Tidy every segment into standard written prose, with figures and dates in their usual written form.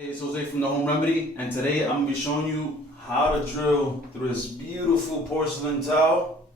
Hey, it's Jose from The Home Remedy, and today I'm going to be showing you how to drill through this beautiful porcelain tile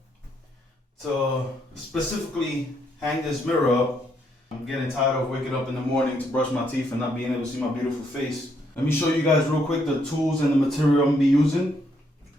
to specifically hang this mirror up. I'm getting tired of waking up in the morning to brush my teeth and not being able to see my beautiful face. Let me show you guys real quick the tools and the material I'm going to be using.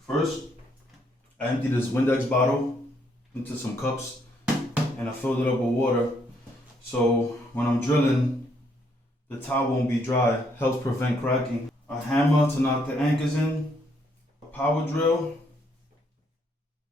First, I emptied this Windex bottle into some cups and I filled it up with water. So when I'm drilling, the towel won't be dry, helps prevent cracking. A hammer to knock the anchors in, a power drill,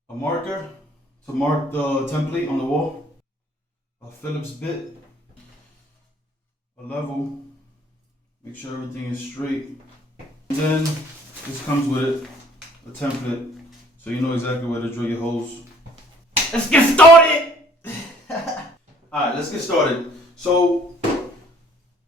a marker to mark the template on the wall, a Phillips bit, a level, make sure everything is straight. And then this comes with it, a template, so you know exactly where to drill your holes. Let's get started! Alright, let's get started. So,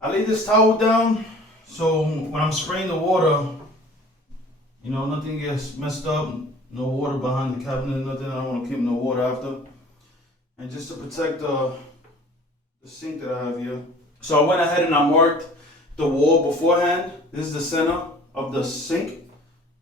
I lay this towel down, so when I'm spraying the water, you know, nothing gets messed up, no water behind the cabinet, nothing. I don't want to keep no water after. And just to protect the sink that I have here. So I went ahead and I marked the wall beforehand. This is the center of the sink.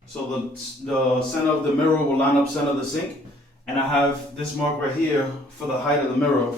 So the center of the mirror will line up center of the sink. And I have this mark right here for the height of the mirror.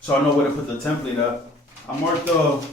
So I know where to put the template at. I marked the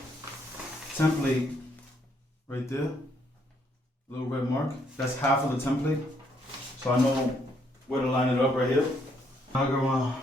template right there, little red mark. That's half of the template, so I know where to line it up right here. I got my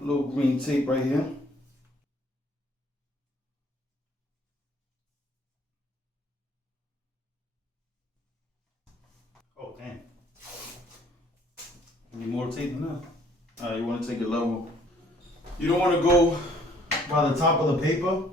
little green tape right here. Oh damn! Need more tape than that. All right, you want to take it level. You don't want to go by the top of the paper.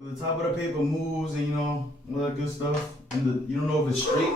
The top of the paper moves and you know, all that good stuff. And you don't know if it's straight.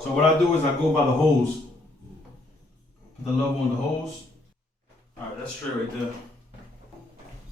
So what I do is I go by the holes. Put the level on the holes. Alright, that's straight right there.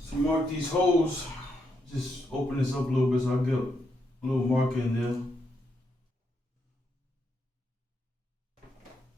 So mark these holes. Just open this up a little bit so I get a little marker in there.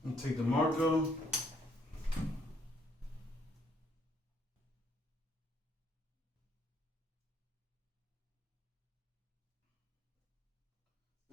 And take the marker.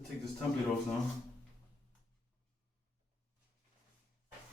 Take this template off now.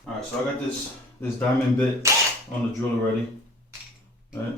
Alright, so I got this diamond bit on the drill already. Right?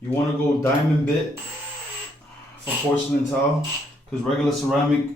You want to go diamond bit for porcelain tile because regular ceramic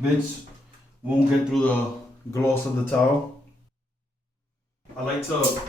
bits won't get through the gloss of the tile. I like to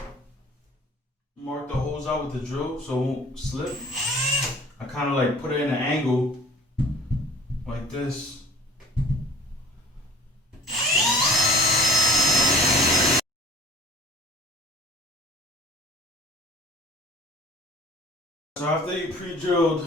mark the holes out with the drill so it won't slip. I kind of like put it in an angle like this. So after you pre-drilled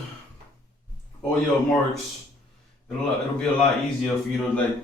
all your marks, it'll be a lot easier for you to like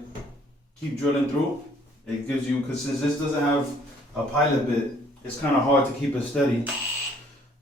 keep drilling through. It gives you, because since this doesn't have a pilot bit, it's kind of hard to keep it steady.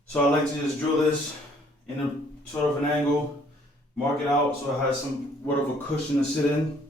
So I like to just drill this in a sort of an angle. Mark it out so it has somewhat of a cushion to sit in,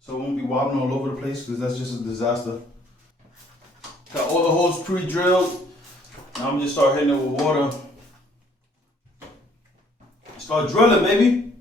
so it won't be wobbling all over the place because that's just a disaster. Got all the holes pre-drilled. Now I'm just start hitting it with water. Start drilling, baby.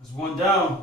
There's one down.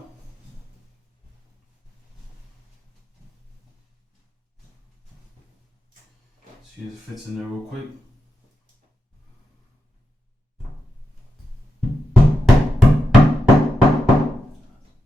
See if it fits in there real quick.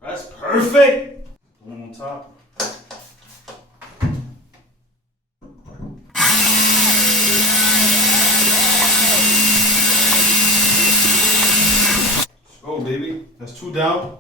That's perfect. One on top. Let's go, baby. That's two down.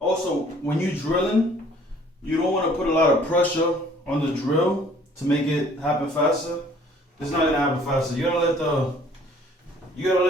Also, when you're drilling, you don't want to put a lot of pressure on the drill to make it happen faster. It's not gonna happen faster. You gotta let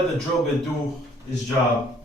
the drill bit do its job.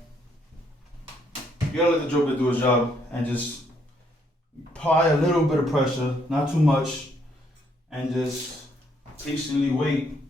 You gotta let the drill bit do its job and just apply a little bit of pressure, not too much, and just patiently wait.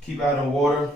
Keep adding water.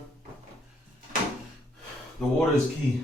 The water is key.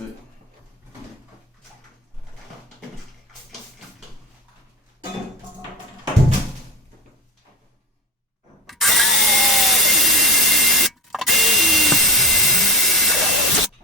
perfect.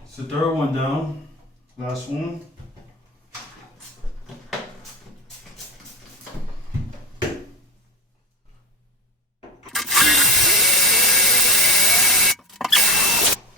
It's the third one down. Last one.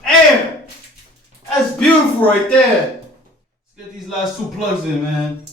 Damn! That's beautiful right there. Let's get these last two plugs in, man.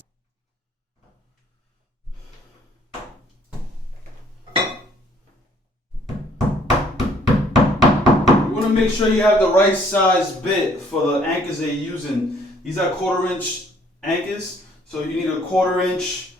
Make sure you have the right size bit for the anchors that you're using. These are 1/4 inch anchors, so you need a 1/4 inch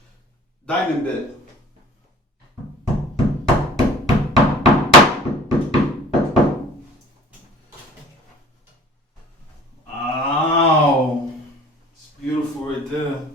diamond bit. Wow, it's beautiful right there.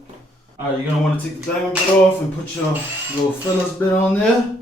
All right, you're gonna want to take the diamond bit off and put your little Phillips bit on there.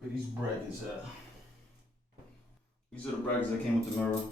Where these brackets at? These are the brackets that came with the mirror.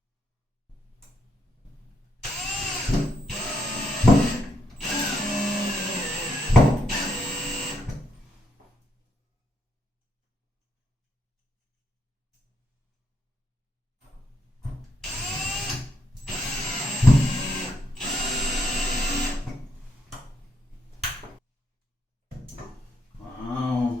Wow,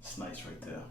it's nice right there.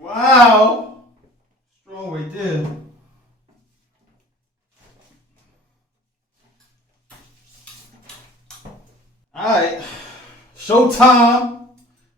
Wow, strong right there. All right, showtime,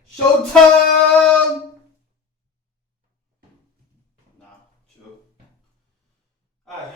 showtime. Nah, chill. All right,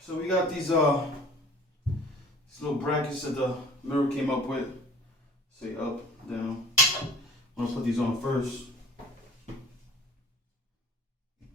so we got these little brackets that the mirror came up with. Say up, down. I'm gonna put these on first.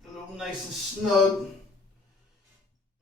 A little nice and snug.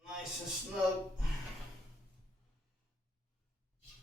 Nice and snug.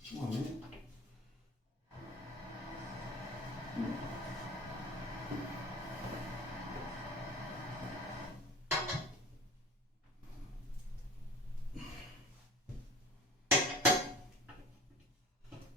Come on, man.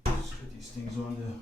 Just get these things on there.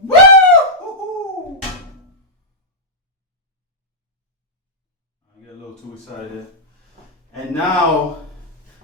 Woo! I get a little too excited. And now,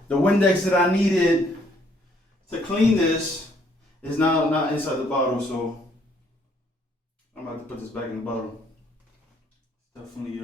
the Windex that I needed to clean this is now not inside the bottle, so I'm about to put this back in the bottle. Definitely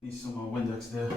need some Windex there.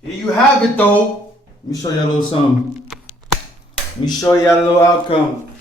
Here you have it though. Let me show you a little something. Let me show you a little outcome.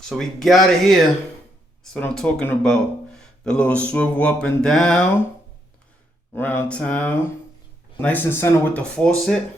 So we got it here. That's what I'm talking about. The little swivel up and down around town. Nice and center with the faucet.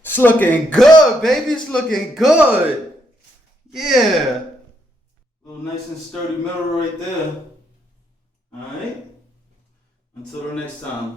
It's looking good, baby. It's looking good. Yeah. Little nice and sturdy mirror right there. Alright. Until the next time.